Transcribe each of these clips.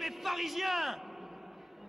scribes et pharisiens!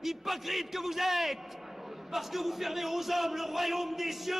Hypocrites que vous êtes! Parce que vous fermez aux hommes le royaume des cieux!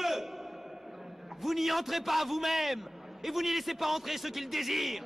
Vous n'y entrez pas vous-même, et vous n'y laissez pas entrer ceux qu'ils désirent!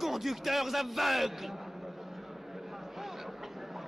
Conducteurs aveugles!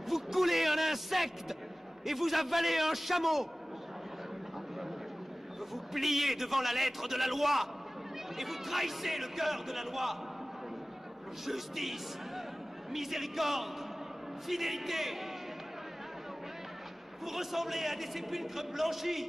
Vous coulez un insecte, et vous avalez un chameau! Vous vous pliez devant la lettre de la loi, et vous trahissez le cœur de la loi! Justice, miséricorde, fidélité! Vous ressemblez à des sépulcres blanchis,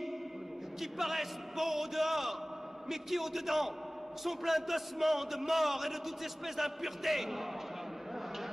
qui paraissent beaux au dehors, mais qui au-dedans sont pleins d'ossements, de morts et de toute espèce d'impureté.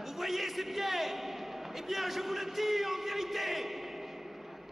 Vous voyez ces pierres? Eh bien, je vous le dis en vérité,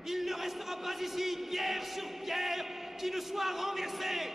il ne restera pas ici pierre sur pierre qui ne soit renversée.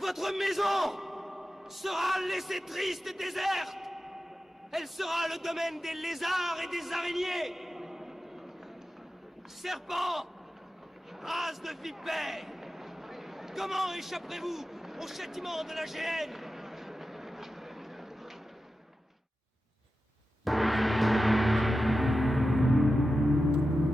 Votre maison sera laissée triste et déserte. Elle sera le domaine des lézards et des araignées. Serpents, race de vipères, comment échapperez-vous au châtiment de la géhenne?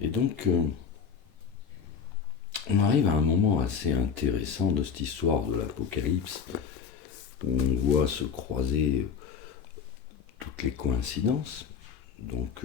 Et donc, on arrive à un moment assez intéressant de cette histoire de l'Apocalypse, où on voit se croiser toutes les coïncidences. Donc,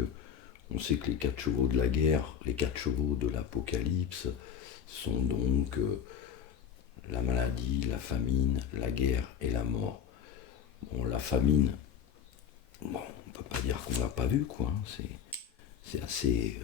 on sait que les 4 chevaux de la guerre, les 4 chevaux de l'Apocalypse, sont donc la maladie, la famine, la guerre et la mort. Bon, la famine, bon, on peut pas dire qu'on l'a pas vue, quoi. C'est assez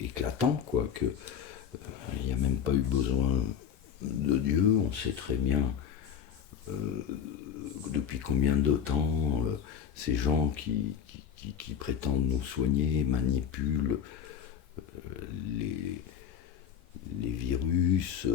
éclatant, quoi, que il n'y a même pas eu besoin de Dieu. On sait très bien depuis combien de temps ces gens qui prétendent nous soigner manipulent les virus,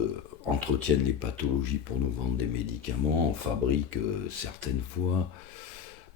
entretiennent les pathologies pour nous vendre des médicaments, en fabriquent certaines fois.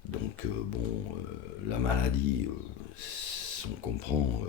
Donc la maladie, on comprend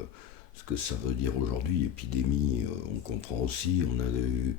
ce que ça veut dire aujourd'hui. Épidémie, on comprend aussi. On a eu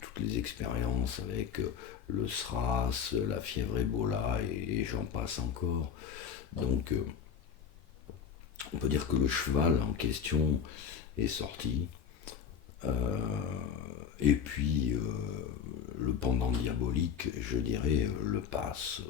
toutes les expériences avec le SRAS, la fièvre Ebola et j'en passe encore. Donc on peut dire que le cheval en question est sorti. Et puis le pendant diabolique, je dirais, le pass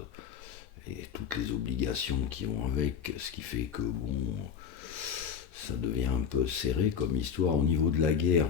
et toutes les obligations qui vont avec, ce qui fait que bon, ça devient un peu serré comme histoire. Au niveau de la guerre,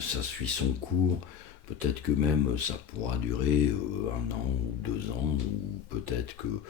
ça suit son cours. Peut-être que même ça pourra durer 1 an ou 2 ans, ou peut-être que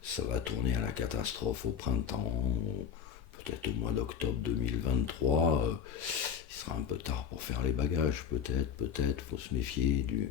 ça va tourner à la catastrophe au printemps, peut-être au mois d'octobre 2023. Il sera un peu tard pour faire les bagages, peut-être, faut se méfier du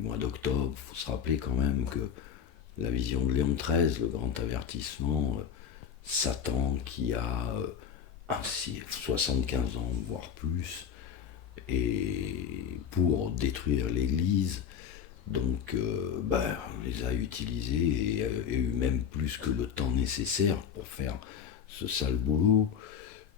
mois d'octobre. Faut se rappeler quand même que la vision de Léon XIII, le grand avertissement, Satan qui a 75 ans, voire plus, et pour détruire l'Église, donc les a utilisés et eu même plus que le temps nécessaire pour faire ce sale boulot,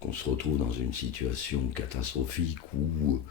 qu'on se retrouve dans une situation catastrophique où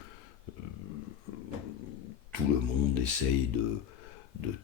tout le monde essaye de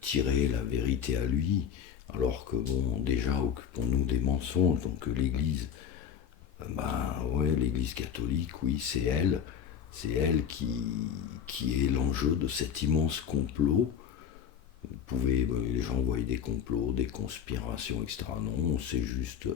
tirer la vérité à lui, alors que bon, déjà occupons-nous des mensonges. Donc l'Église, l'Église catholique, oui, c'est elle qui est l'enjeu de cet immense complot. Les gens voient des complots, des conspirations, etc. Non, c'est juste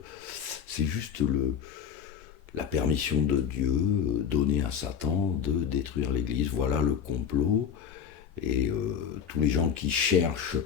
la permission de Dieu donnée à Satan de détruire l'Église. Voilà le complot. Et tous les gens qui cherchent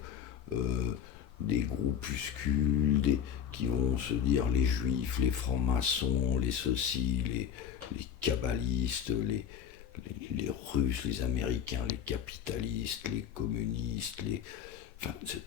des groupuscules, qui vont se dire les juifs, les francs-maçons, les ceci, les kabbalistes, les Russes, les Américains, les capitalistes, les communistes,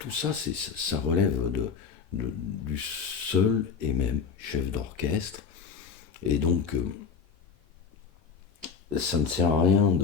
tout ça, ça relève du seul et même chef d'orchestre. Et donc, ça ne sert à rien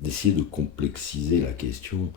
d'essayer de complexiser la question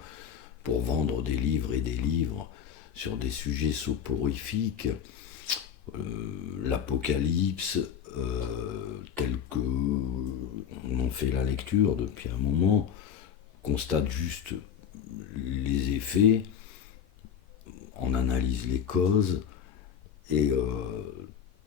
pour vendre des livres et des livres sur des sujets soporifiques, l'Apocalypse, tel que on en fait la lecture depuis un moment, constate juste les effets, on analyse les causes, et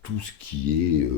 tout ce qui est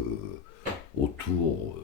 autour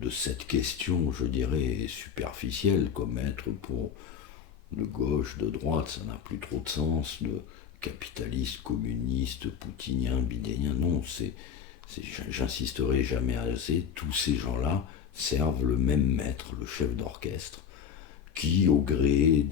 de cette question, je dirais, superficielle, comme être pour de gauche, de droite, ça n'a plus trop de sens, de capitaliste, communiste, poutinien, bidénien, non, j'insisterai jamais assez, tous ces gens-là servent le même maître, le chef d'orchestre, qui, au gré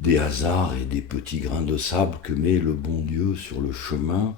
des hasards et des petits grains de sable que met le bon Dieu sur le chemin,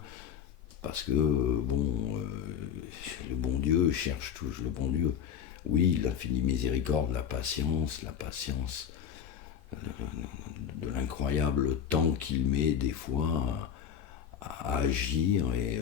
parce que, le bon Dieu cherche toujours le bon Dieu. Oui, l'infinie miséricorde, la patience de l'incroyable temps qu'il met des fois à agir, et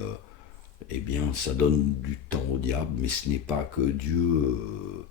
eh bien, ça donne du temps au diable, mais ce n'est pas que Dieu.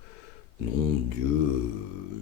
Non, Dieu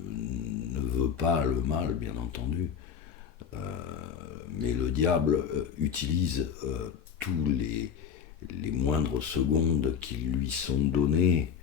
ne veut pas le mal, bien entendu. Mais le diable utilise tous les moindres secondes qui lui sont données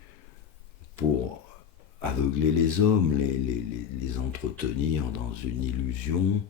pour aveugler les hommes, les entretenir dans une illusion,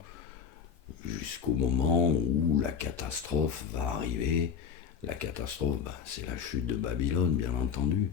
jusqu'au moment où la catastrophe va arriver. La catastrophe, c'est la chute de Babylone, bien entendu,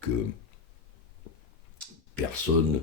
que personne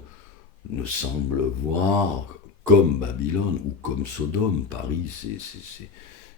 ne semble voir comme Babylone ou comme Sodome. Paris, il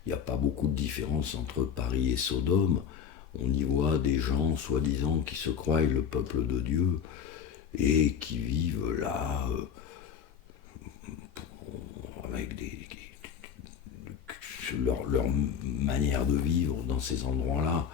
n'y a pas beaucoup de différence entre Paris et Sodome. On y voit des gens, soi-disant, qui se croient le peuple de Dieu et qui vivent là avec leur manière de vivre dans ces endroits-là,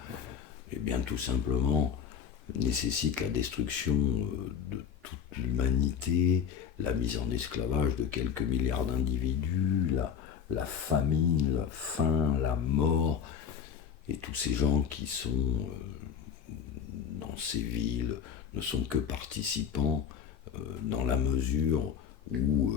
et bien tout simplement nécessite la destruction de toute l'humanité, la mise en esclavage de quelques milliards d'individus, la famine, la faim, la mort, et tous ces gens qui sont dans ces villes ne sont que participants dans la mesure où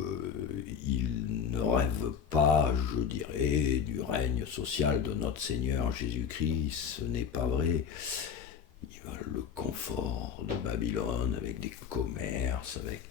ils ne rêvent pas, je dirais, du règne social de notre Seigneur Jésus-Christ. Ce n'est pas vrai. Ils veulent le confort de Babylone, avec des commerces, avec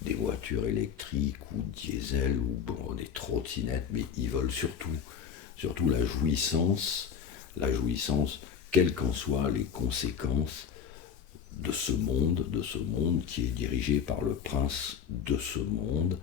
des voitures électriques ou diesel ou des trottinettes, mais ils veulent surtout la jouissance, quelles qu'en soient les conséquences de ce monde qui est dirigé par le prince de ce monde,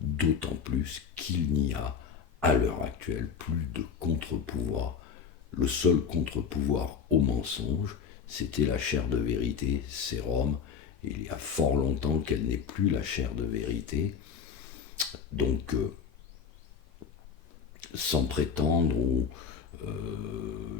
d'autant plus qu'il n'y a à l'heure actuelle plus de contre-pouvoir. Le seul contre-pouvoir au mensonge, c'était la chair de vérité, c'est Rome. Il y a fort longtemps qu'elle n'est plus la chair de vérité. Donc, sans prétendre, ou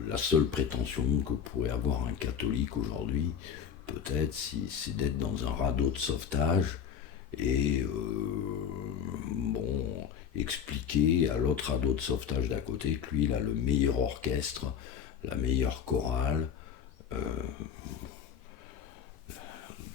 la seule prétention que pourrait avoir un catholique aujourd'hui, peut-être, c'est d'être dans un radeau de sauvetage et expliquer à l'autre radeau de sauvetage d'à côté que lui, il a le meilleur orchestre, la meilleure chorale,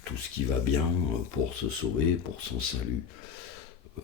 tout ce qui va bien pour se sauver, pour son salut.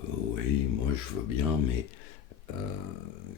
Oui, moi je veux bien, mais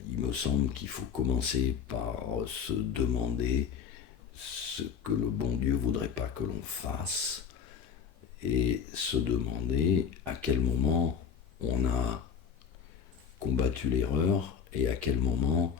il me semble qu'il faut commencer par se demander ce que le bon Dieu voudrait pas que l'on fasse, et se demander à quel moment on a combattu l'erreur et à quel moment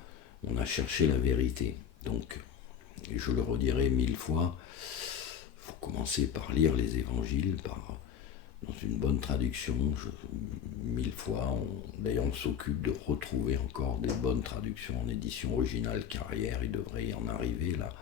on a cherché la vérité. Donc, et je le redirai 1000 fois, il faut commencer par lire les évangiles, dans une bonne traduction. 1000 fois, d'ailleurs on s'occupe de retrouver encore des bonnes traductions en édition originale Carrière, il devrait y en arriver là.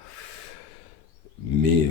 Mais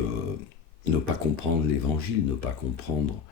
ne pas comprendre l'évangile, ne pas comprendre,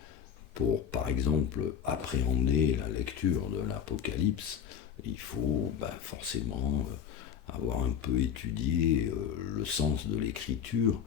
pour par exemple appréhender la lecture de l'Apocalypse, il faut forcément avoir un peu étudié le sens de l'écriture,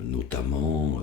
notamment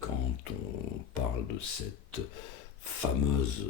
quand on parle de cette fameuse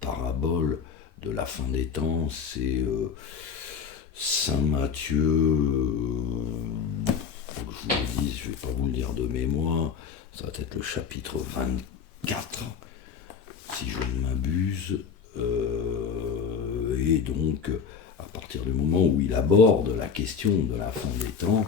parabole de la fin des temps. C'est Saint Matthieu, faut que je vous le dise, je ne vais pas vous le dire de mémoire, ça va être le chapitre 24, si je ne m'abuse. Et donc, à partir du moment où il aborde la question de la fin des temps,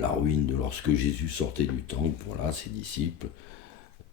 la ruine de lorsque Jésus sortait du temple, voilà, ses disciples,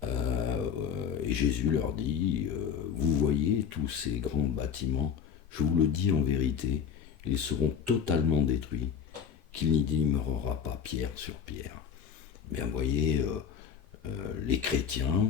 et Jésus leur dit, vous voyez tous ces grands bâtiments, je vous le dis en vérité, ils seront totalement détruits, qu'il n'y demeurera pas pierre sur pierre. Bien, vous voyez, les chrétiens,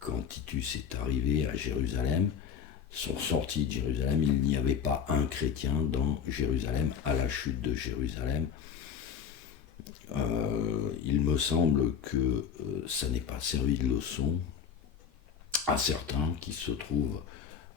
quand Titus est arrivé à Jérusalem, sont sortis de Jérusalem, il n'y avait pas un chrétien dans Jérusalem à la chute de Jérusalem. Il me semble que ça n'ait pas servi de leçon à certains qui se trouvent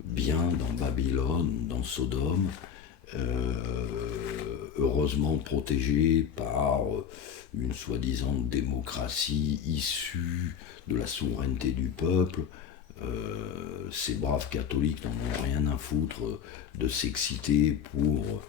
bien dans Babylone, dans Sodome, heureusement protégés par une soi-disant démocratie issue de la souveraineté du peuple. Ces braves catholiques n'en ont rien à foutre de s'exciter pour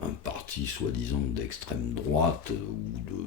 un parti soi-disant d'extrême droite ou de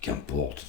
qu'importe,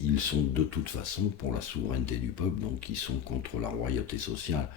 ils sont de toute façon pour la souveraineté du peuple, donc ils sont contre la royauté sociale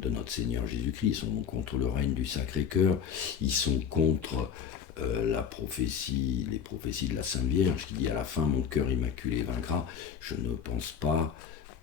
de notre Seigneur Jésus-Christ, ils sont contre le règne du Sacré-Cœur, ils sont contre les prophéties de la Sainte Vierge qui dit à la fin mon cœur immaculé vaincra. Je ne pense pas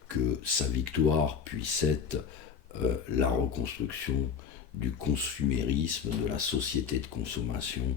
que sa victoire puisse être la reconstruction du consumérisme, de la société de consommation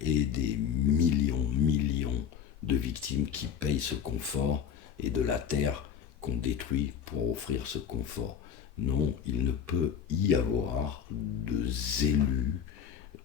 et des millions de victimes qui payent ce confort et de la terre qu'on détruit pour offrir ce confort. Non, il ne peut y avoir de élus,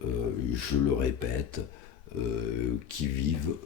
je le répète, qui vivent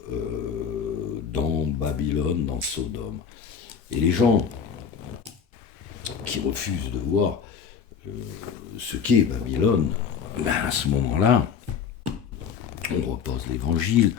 dans Babylone, dans Sodome. Et les gens qui refusent de voir ce qu'est Babylone, ben à ce moment-là, on repose l'évangile.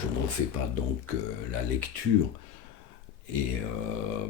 Je n'en fais pas donc la lecture, et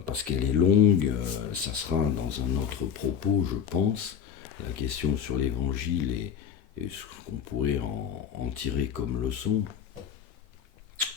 parce qu'elle est longue, ça sera dans un autre propos, je pense, la question sur l'évangile et ce qu'on pourrait en tirer comme leçon.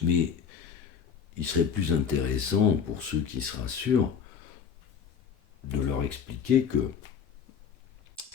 Mais il serait plus intéressant pour ceux qui se rassurent de leur expliquer que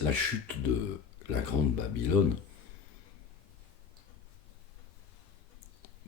la chute de la Grande Babylone,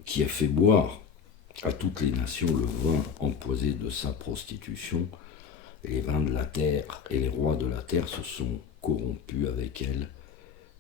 qui a fait boire à toutes les nations le vin empoisé de sa prostitution, les vins de la terre et les rois de la terre se sont corrompus avec elle,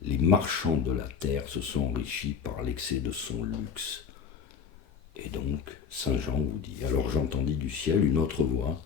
les marchands de la terre se sont enrichis par l'excès de son luxe. Et donc, Saint Jean vous dit, alors j'entendis du ciel une autre voix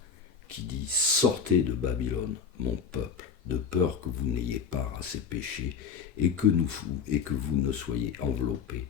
qui dit, sortez de Babylone, mon peuple, de peur que vous n'ayez part à ses péchés et que vous ne soyez enveloppés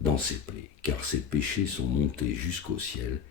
dans ses plaies, car ses péchés sont montés jusqu'au ciel,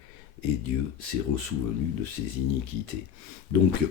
et Dieu s'est ressouvenu de ses iniquités. Donc,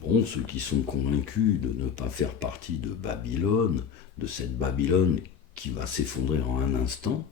bon, ceux qui sont convaincus de ne pas faire partie de Babylone, de cette Babylone qui va s'effondrer en un instant,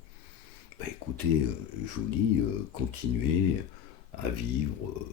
bah écoutez, je vous dis, continuez à vivre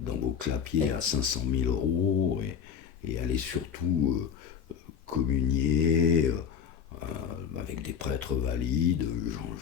dans vos clapiers à 500 000 € et allez surtout communier avec des prêtres valides,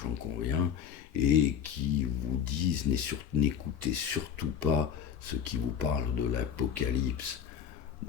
j'en conviens, et qui vous disent n'écoutez surtout pas ceux qui vous parlent de l'Apocalypse,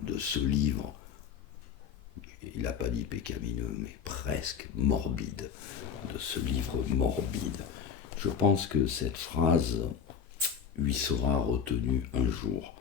de ce livre, il n'a pas dit pécamineux, mais presque morbide, de ce livre morbide. Je pense que cette phrase lui sera retenue un jour.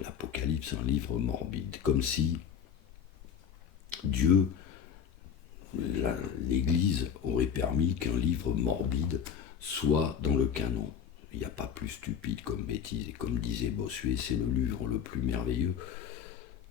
L'Apocalypse, un livre morbide, comme si Dieu, l'Église aurait permis qu'un livre morbide soit dans le canon. Il n'y a pas plus stupide comme bêtise, et comme disait Bossuet, c'est le livre le plus merveilleux.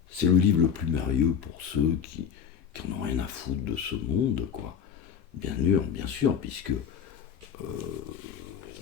C'est le livre le plus merveilleux pour ceux qui n'en ont rien à foutre de ce monde, quoi. Bien sûr, puisque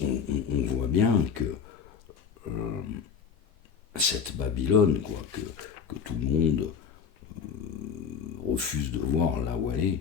on voit bien que cette Babylone, quoi, que tout le monde refuse de voir là où elle est,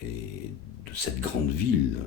et de cette grande ville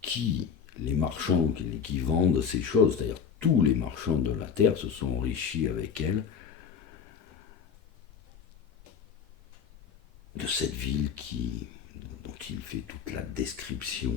qui, les marchands qui vendent ces choses, c'est-à-dire tous les marchands de la terre se sont enrichis avec elle, de cette ville dont il fait toute la description,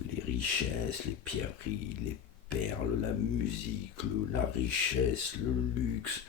les richesses, les pierreries, les perles, la musique, la richesse, le luxe,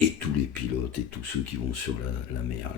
et tous les pilotes et tous ceux qui vont sur la mer,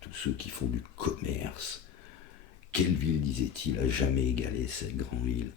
tous ceux qui font du commerce. Quelle ville, disait-il, a jamais égalé cette grande ville?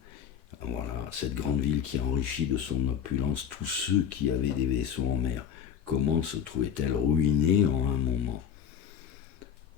Voilà, cette grande ville qui a enrichi de son opulence tous ceux qui avaient des vaisseaux en mer. Comment se trouvait-elle ruinée en un moment?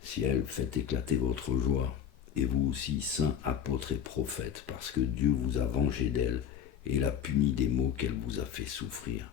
Ciel, faites éclater votre joie, et vous aussi, saints apôtres et prophètes, parce que Dieu vous a vengé d'elle et l'a puni des maux qu'elle vous a fait souffrir.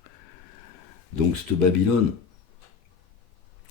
Donc cette Babylone,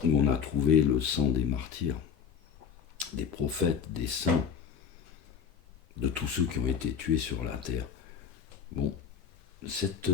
où on a trouvé le sang des martyrs, des prophètes, des saints, de tous ceux qui ont été tués sur la terre. Bon, cette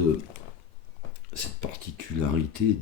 particularité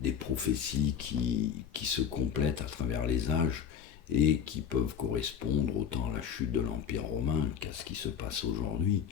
des prophéties qui se complètent à travers les âges et qui peuvent correspondre autant à la chute de l'Empire romain qu'à ce qui se passe aujourd'hui,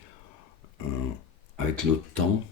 avec le temps,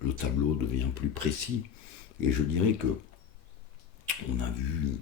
le tableau devient plus précis. Et je dirais que on a vu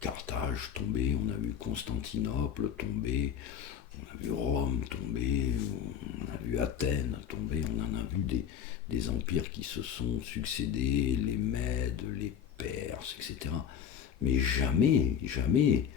Carthage tomber, on a vu Constantinople tomber, on a vu Rome tomber, on a vu Athènes tomber, on en a vu des empires qui se sont succédés, les Mèdes, les Perses, etc. Mais jamais, jamais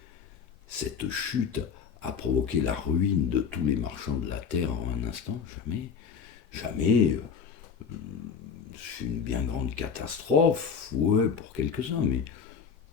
cette chute a provoqué la ruine de tous les marchands de la terre en un instant, jamais. Jamais, c'est une bien grande catastrophe, ouais, pour quelques-uns, mais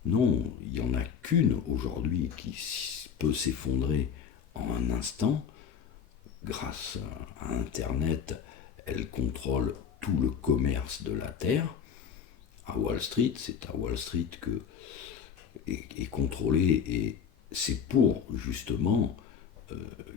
non, il n'y en a qu'une aujourd'hui qui peut s'effondrer en un instant. Grâce à Internet, elle contrôle tout le commerce de la Terre. À Wall Street, c'est à Wall Street que est contrôlé, et c'est pour justement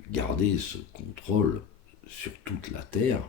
garder ce contrôle sur toute la Terre.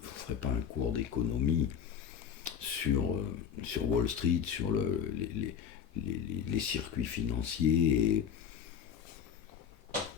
Je ne ferai pas un cours d'économie sur Wall Street, sur les circuits financiers et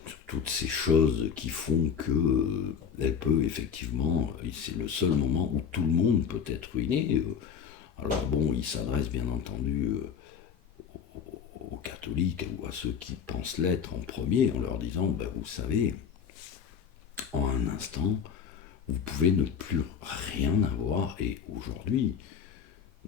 sur toutes ces choses qui font que elle peut effectivement, c'est le seul moment où tout le monde peut être ruiné. Alors bon, il s'adresse bien entendu aux catholiques ou à ceux qui pensent l'être en premier en leur disant, vous savez, en un instant, vous pouvez ne plus rien avoir. Et aujourd'hui,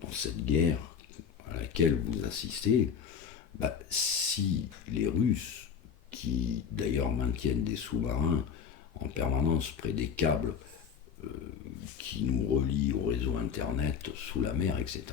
dans cette guerre à laquelle vous assistez, si les Russes, qui d'ailleurs maintiennent des sous-marins en permanence près des câbles qui nous relient au réseau Internet sous la mer, etc.,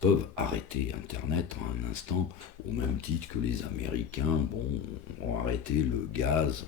peuvent arrêter Internet en un instant, au même titre que les Américains ont arrêté le gaz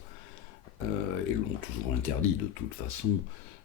et l'ont toujours interdit de toute façon.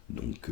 Donc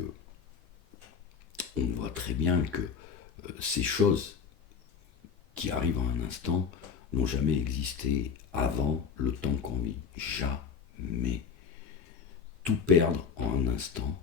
on voit très bien que ces choses qui arrivent en un instant n'ont jamais existé avant le temps qu'on vit. Jamais. Tout perdre en un instant,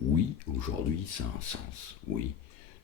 oui, aujourd'hui, ça a un sens. Oui.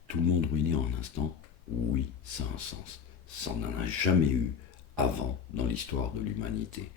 Tout le monde ruiné en un instant, oui, ça a un sens. Ça n'en a jamais eu avant dans l'histoire de l'humanité.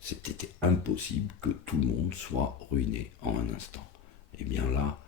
C'était impossible que tout le monde soit ruiné en un instant. Et bien là,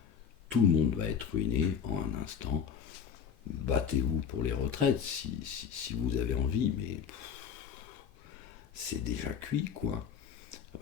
tout le monde va être ruiné en un instant. Battez-vous pour les retraites si vous avez envie, mais c'est déjà cuit, quoi.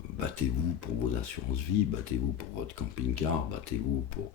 Battez-vous pour vos assurances vie, battez-vous pour votre camping-car, battez-vous pour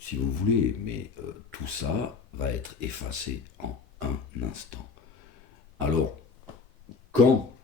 si vous voulez, mais tout ça va être effacé en un instant. Alors, quand?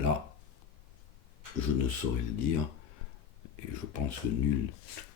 Là, je ne saurais le dire, et je pense que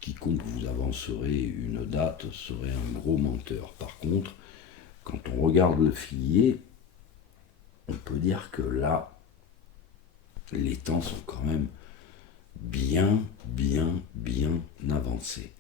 quiconque vous avancerait une date serait un gros menteur. Par contre, quand on regarde le filier, on peut dire que là, les temps sont quand même bien avancés.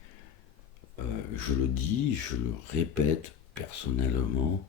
Je le dis, je le répète personnellement,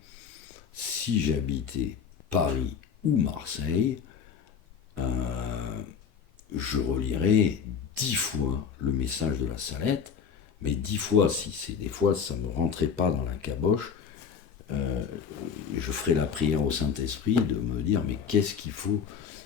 si j'habitais Paris ou Marseille, je relirais 10 fois le message de la Salette, mais 10 fois, si c'est des fois ça ne me rentrait pas dans la caboche, je ferais la prière au Saint-Esprit de me dire, mais qu'est-ce qu'il faut,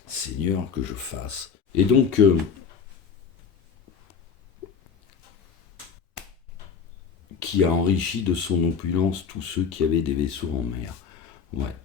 Seigneur, que je fasse? Et donc, qui a enrichi de son opulence tous ceux qui avaient des vaisseaux en mer. Ouais,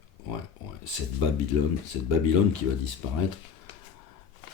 cette Babylone qui va disparaître.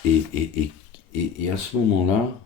Et à ce moment-là,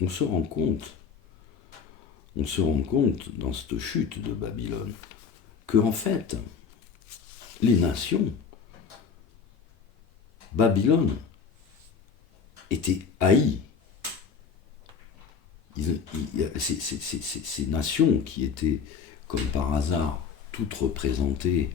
on se rend compte dans cette chute de Babylone que en fait, les nations, Babylone était haïe. Ces nations qui étaient, comme par hasard, toutes représentées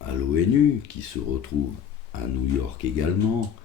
à l'ONU, qui se retrouvent à New York également,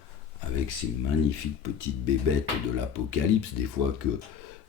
avec ces magnifiques petites bébêtes de l'Apocalypse, des fois que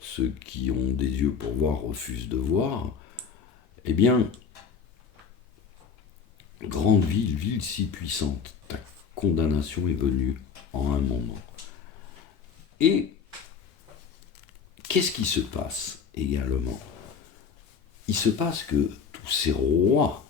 ceux qui ont des yeux pour voir refusent de voir, eh bien, grande ville si puissante, ta condamnation est venue en un moment. Et qu'est-ce qui se passe également? Il se passe que tous ces rois,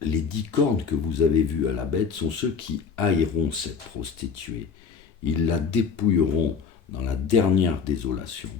les 10 cornes que vous avez vues à la bête, sont ceux qui haïront cette prostituée. Ils la dépouilleront dans la dernière désolation,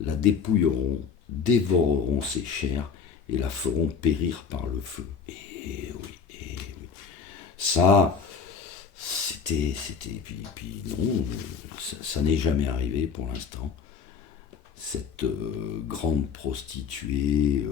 la dépouilleront, dévoreront ses chairs et la feront périr par le feu. Et oui. Ça, c'était puis non, ça n'est jamais arrivé pour l'instant. Cette grande prostituée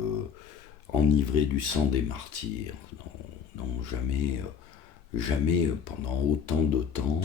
enivrée du sang des martyrs. Non, jamais pendant autant de temps,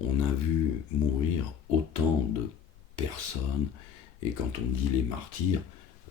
on a vu mourir autant de personnes. Et quand on dit les martyrs,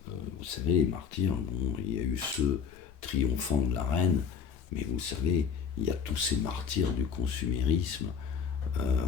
vous savez, les martyrs, bon, il y a eu ceux triomphant de la reine, mais vous savez, il y a tous ces martyrs du consumérisme.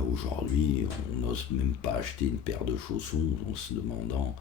Aujourd'hui, on n'ose même pas acheter une paire de chaussons en se demandant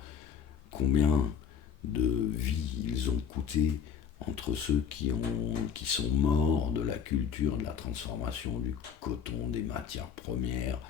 combien de vies ils ont coûté entre ceux qui sont morts de la culture, de la transformation du coton, des matières premières,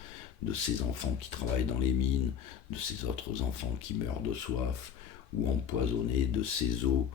de ces enfants qui travaillent dans les mines, de ces autres enfants qui meurent de soif ou empoisonnés de ces eaux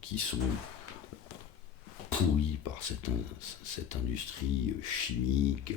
qui sont pourris par cette industrie chimique,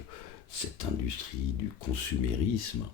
cette industrie du consumérisme.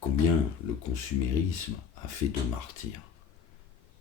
Combien le consumérisme a fait de martyrs?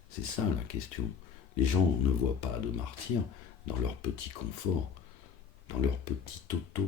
C'est ça la question. Les gens ne voient pas de martyrs dans leur petit confort, dans leur petit auto,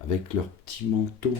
avec leur petit manteau,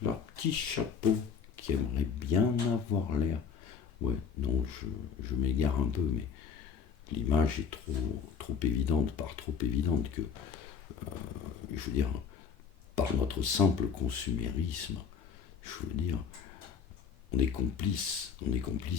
leur petit chapeau, qui aimerait bien avoir l'air. Ouais, non, je m'égare un peu, mais l'image est trop évidente, trop évidente que, je veux dire, par notre simple consumérisme, je veux dire, on est complice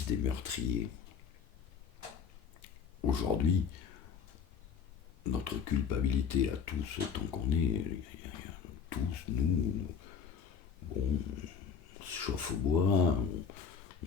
des meurtriers. Aujourd'hui, notre culpabilité à tous, autant qu'on est, tous, nous, bon, on se chauffe au bois,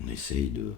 on essaye de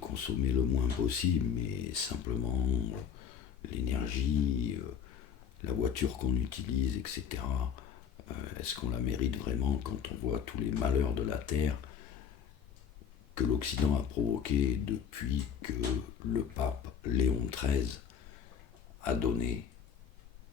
consommer le moins possible, mais simplement l'énergie, la voiture qu'on utilise, etc. Est-ce qu'on la mérite vraiment quand on voit tous les malheurs de la Terre que l'Occident a provoqué depuis que le pape Léon XIII a donné,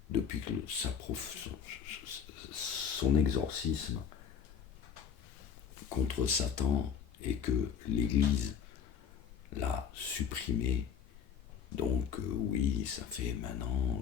depuis que son exorcisme contre Satan et que l'Église l'a supprimé. Donc oui, ça fait maintenant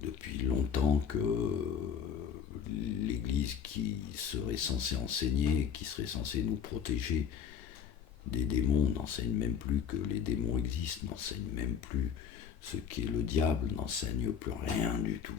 depuis longtemps que l'Église qui serait censée enseigner, qui serait censée nous protéger des démons, n'enseigne même plus que les démons existent, n'enseigne même plus ce qu'est le diable, n'enseigne plus rien du tout.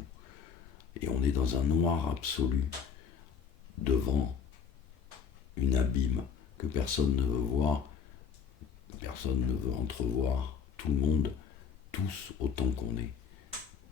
Et on est dans un noir absolu devant une abîme que personne ne veut voir, personne ne veut entrevoir, tout le monde, tous autant qu'on est,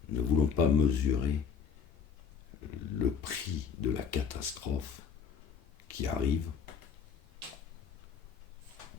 ne voulons pas mesurer le prix de la catastrophe qui arrive.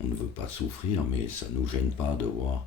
On ne veut pas souffrir, mais ça ne nous gêne pas de voir.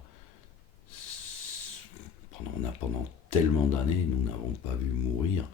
Pendant tellement d'années, nous n'avons pas vu mourir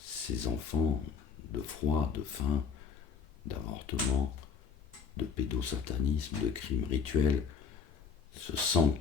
ces enfants de froid, de faim, d'avortement, de pédosatanisme, de crimes rituels, ce sang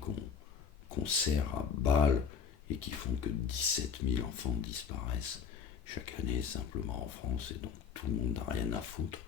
qu'on serre à balles et qui font que 17 000 enfants disparaissent chaque année simplement en France, et donc tout le monde n'a rien à foutre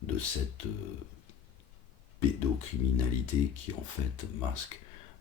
de cette pédocriminalité qui en fait masque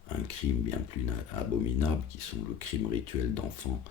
un crime bien plus abominable, qui sont le crime rituel d'enfants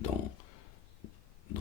dans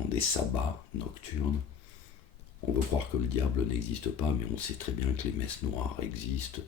des sabbats nocturnes. On veut croire que le diable n'existe pas, mais on sait très bien que les messes noires existent.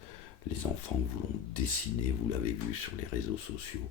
Les enfants vous l'ont dessiné, vous l'avez vu sur les réseaux sociaux.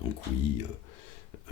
Donc oui,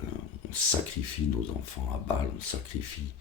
on sacrifie nos enfants à balles, on sacrifie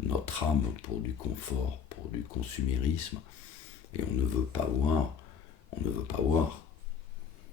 notre âme pour du confort, pour du consumérisme, et on ne veut pas voir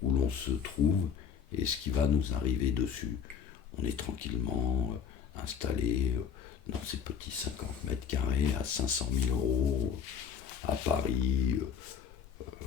où l'on se trouve et ce qui va nous arriver dessus. On est tranquillement installé dans ces petits 50 mètres carrés à 500 000 € à Paris,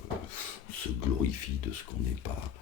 on se glorifie de ce qu'on n'est pas.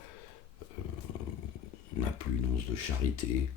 On n'a plus une once de charité,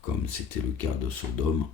comme c'était le cas de Sodome,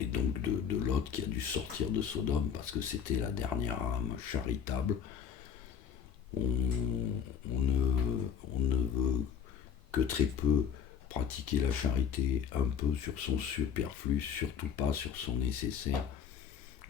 et donc de Lot qui a dû sortir de Sodome parce que c'était la dernière âme charitable. On ne veut que très peu pratiquer la charité, un peu sur son superflu, surtout pas sur son nécessaire,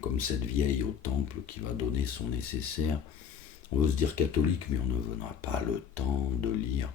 comme cette vieille au temple qui va donner son nécessaire. On veut se dire catholique, mais on n'a pas le temps de lire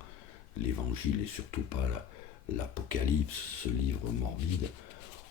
l'Évangile et surtout pas l'Apocalypse, ce livre morbide.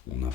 On a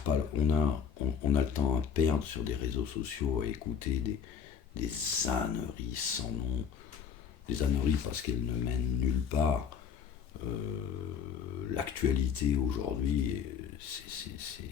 le temps à perdre sur des réseaux sociaux à écouter des âneries sans nom, des âneries parce qu'elles ne mènent nulle part. L'actualité aujourd'hui, c'est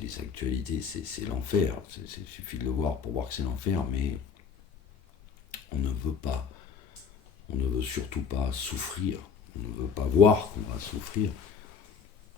les actualités, c'est l'enfer. Il suffit de le voir pour voir que c'est l'enfer, mais on ne veut surtout pas souffrir, on ne veut pas voir qu'on va souffrir,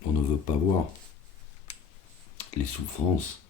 on ne veut pas voir les souffrances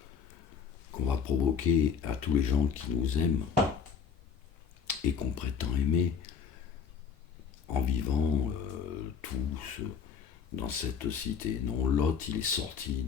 qu'on va provoquer à tous les gens qui nous aiment et qu'on prétend aimer en vivant tous dans cette cité. Non, Lot est sorti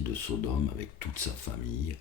de Sodome avec toute sa famille.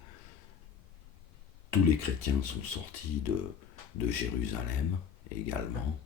Tous les chrétiens sont sortis de Jérusalem également.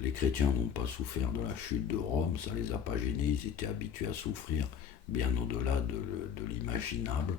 Les chrétiens n'ont pas souffert de la chute de Rome, ça les a pas gênés, ils étaient habitués à souffrir bien au-delà de l'imaginable.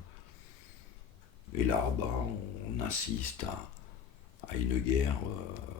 Et là, on assiste à une guerre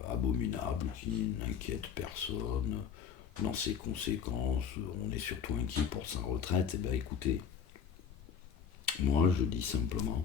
abominable qui n'inquiète personne. Dans ses conséquences, on est surtout inquiet pour sa retraite. Eh bien écoutez, moi je dis simplement,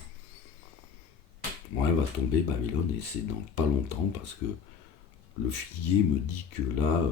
elle va tomber Babylone et c'est dans pas longtemps parce que le figuier me dit que là,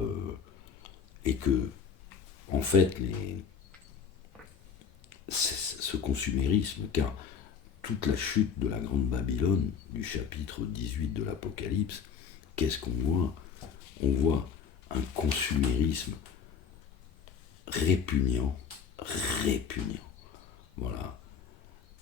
et que en fait ce consumérisme, car toute la chute de la grande Babylone du chapitre 18 de l'Apocalypse, qu'est-ce qu'on voit ? On voit un consumérisme répugnant, voilà.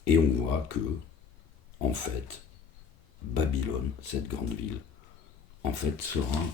Et on voit que, en fait, Babylone, cette grande ville, en fait sera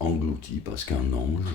engloutie parce qu'un ange,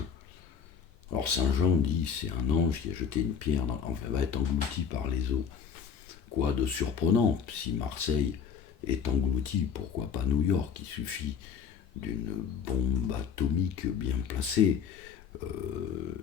alors Saint Jean dit c'est un ange qui a jeté une pierre, va être englouti par les eaux. Quoi de surprenant, si Marseille est engloutie, pourquoi pas New York? Il suffit d'une bombe atomique bien placée.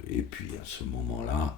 Et puis à ce moment-là,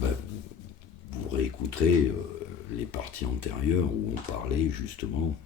vous réécouterez les parties antérieures où on parlait justement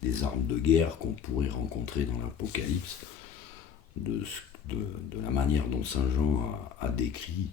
des armes de guerre qu'on pourrait rencontrer dans l'Apocalypse, de la manière dont Saint Jean a décrit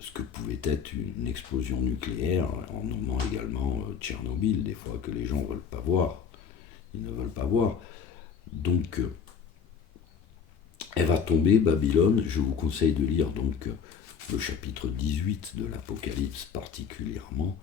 ce que pouvait être une explosion nucléaire, en nommant également Tchernobyl, des fois que les gens ne veulent pas voir. Ils ne veulent pas voir. Donc, elle va tomber, Babylone. Je vous conseille de lire donc le chapitre 18 de l'Apocalypse particulièrement.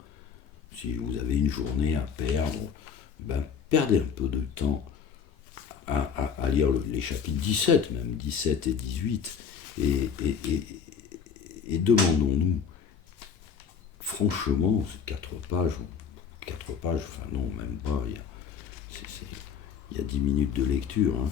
Si vous avez une journée à perdre, perdez un peu de temps à lire les chapitres 17, même 17 et 18, et demandons-nous, franchement, c'est 4 pages, enfin non, même pas, il y a 10 minutes de lecture, hein,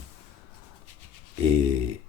et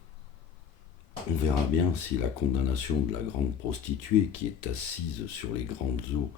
on verra bien si la condamnation de la grande prostituée qui est assise sur les grandes eaux,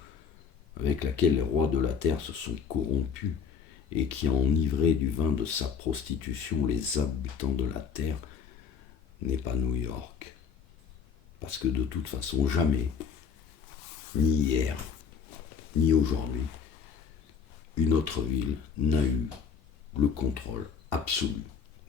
avec laquelle les rois de la terre se sont corrompus, et qui a enivré du vin de sa prostitution les habitants de la terre, n'est pas New York. Parce que de toute façon, jamais ni hier, ni aujourd'hui, une autre ville n'a eu le contrôle absolu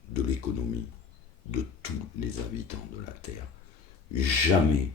de l'économie de tous les habitants de la Terre. Jamais,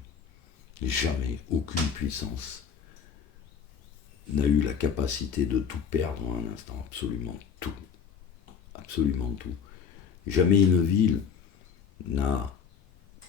jamais, aucune puissance n'a eu la capacité de tout perdre en un instant, absolument tout. Absolument tout. Jamais une ville n'a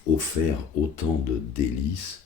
offert autant de délices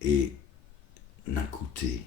et n'a coûté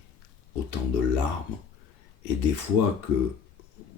autant de larmes. Et des fois que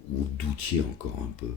vous doutiez encore un peu,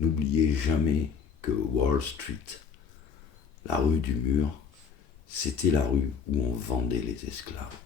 n'oubliez jamais que Wall Street, la rue du mur, c'était la rue où on vendait les esclaves.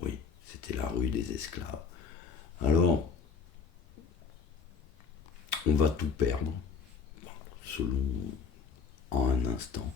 Oui, c'était la rue des esclaves. Alors, on va tout perdre, selon en un instant.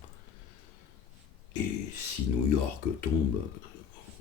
Et si New York tombe,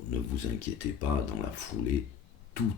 ne vous inquiétez pas, dans la foulée, toutes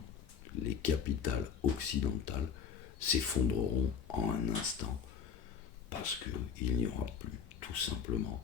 les capitales occidentales s'effondreront en un instant, parce qu'il n'y aura plus, tout simplement,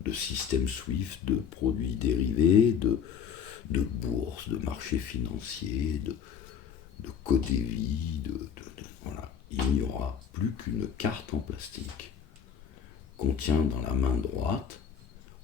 de système SWIFT, de produits dérivés, de bourses, de marchés financiers, de code des vies, voilà. Il n'y aura plus qu'une carte en plastique qu'on tient dans la main droite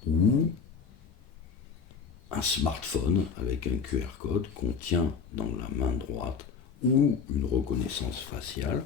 ou un smartphone avec un QR code qu'on tient dans la main droite ou une reconnaissance faciale,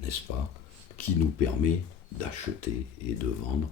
n'est-ce pas, qui nous permet d'acheter et de vendre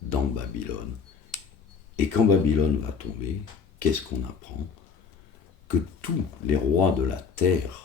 dans Babylone. Et quand Babylone va tomber, qu'est-ce qu'on apprend? Que tous les rois de la terre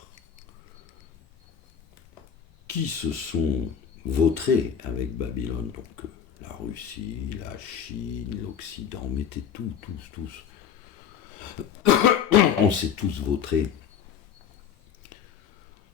qui se sont vautrés avec Babylone, donc la Russie, la Chine, l'Occident, mettez tous, on s'est tous vautrés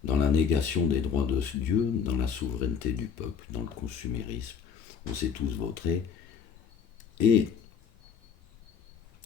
dans la négation des droits de Dieu, dans la souveraineté du peuple, dans le consumérisme, on s'est tous vautrés, et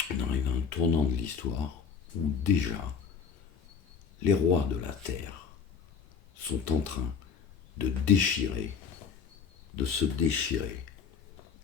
on arrive à un tournant de l'histoire où déjà les rois de la terre sont en train de se déchirer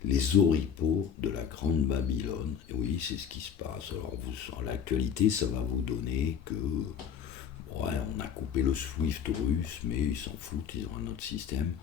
les oripeaux de la grande Babylone. Et oui, c'est ce qui se passe. Alors, en l'actualité, ça va vous donner que, ouais, on a coupé le SWIFT russe, mais ils s'en foutent, ils ont un autre système.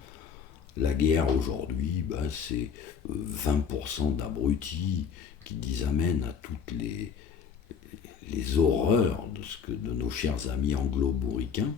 La guerre aujourd'hui, c'est 20% d'abrutis qui disent amen à toutes les horreurs de nos chers amis anglo-bourricains.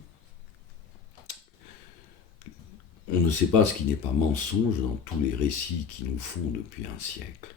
On ne sait pas ce qui n'est pas mensonge dans tous les récits qui nous font depuis un siècle.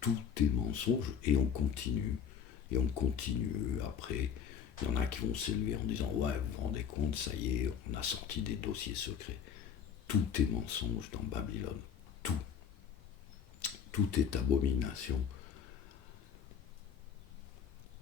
Tout est mensonge et on continue. Et on continue. Après, il y en a qui vont s'élever en disant « Ouais, vous vous rendez compte, ça y est, on a sorti des dossiers secrets. » Tout est mensonge dans Babylone. Tout. Tout est abomination.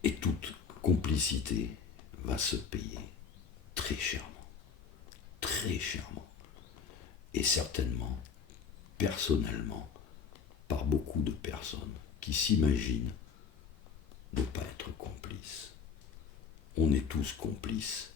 Et toute complicité va se payer très chèrement. Très chèrement. Et certainement, personnellement, par beaucoup de personnes qui s'imaginent ne pas être complices. On est tous complices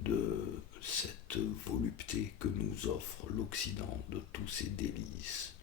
de cette volupté que nous offre l'Occident, de tous ces délices,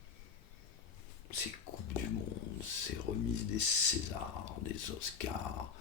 ces coupes du monde, ces remises des Césars, des Oscars,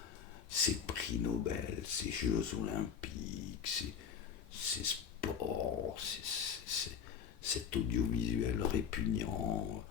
ces prix Nobel, ces Jeux Olympiques, ces sports, cet audiovisuel répugnant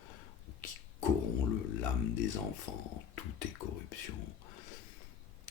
qui corrompt l'âme des enfants. Tout est corruption.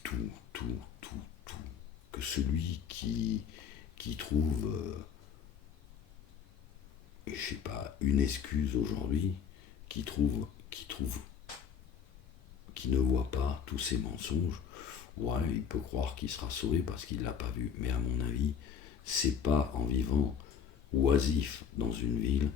Tout. Que celui qui trouve, je sais pas, une excuse aujourd'hui, qui ne voit pas tous ces mensonges, ouais, il peut croire qu'il sera sauvé parce qu'il ne l'a pas vu. Mais à mon avis, c'est pas en vivant oisif dans une ville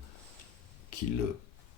qu'il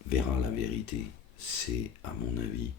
verra la vérité. C'est, à mon avis,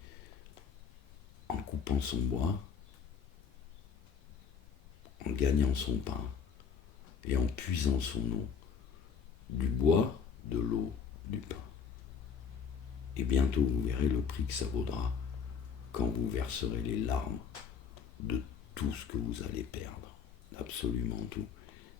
en coupant son bois, en gagnant son pain et en puisant son eau, du bois, de l'eau, du pain. Et bientôt vous verrez le prix que ça vaudra quand vous verserez les larmes de tout ce que vous allez perdre, absolument tout.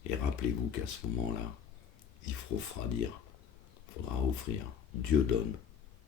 Et rappelez-vous qu'à ce moment-là, il faudra offrir. Dieu donne,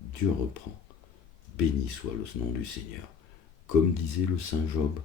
Dieu reprend. béni soit le nom du Seigneur. Comme disait le saint Job,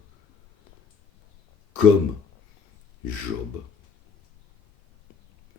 comme Job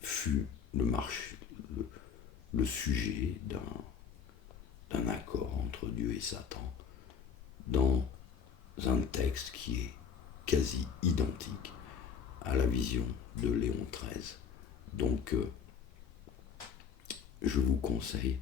fut le sujet d'un accord entre Dieu et Satan dans un texte qui est quasi identique à la vision de Léon XIII. Donc, je vous conseille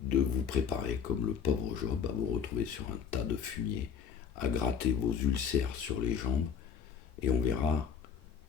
de vous préparer comme le pauvre Job à vous retrouver sur un tas de fumier, à gratter vos ulcères sur les jambes, et on verra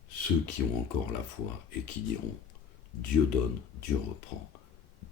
ceux qui ont encore la foi et qui diront « Dieu donne, Dieu reprend,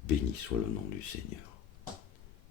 béni soit le nom du Seigneur ».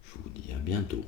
Je vous dis à bientôt.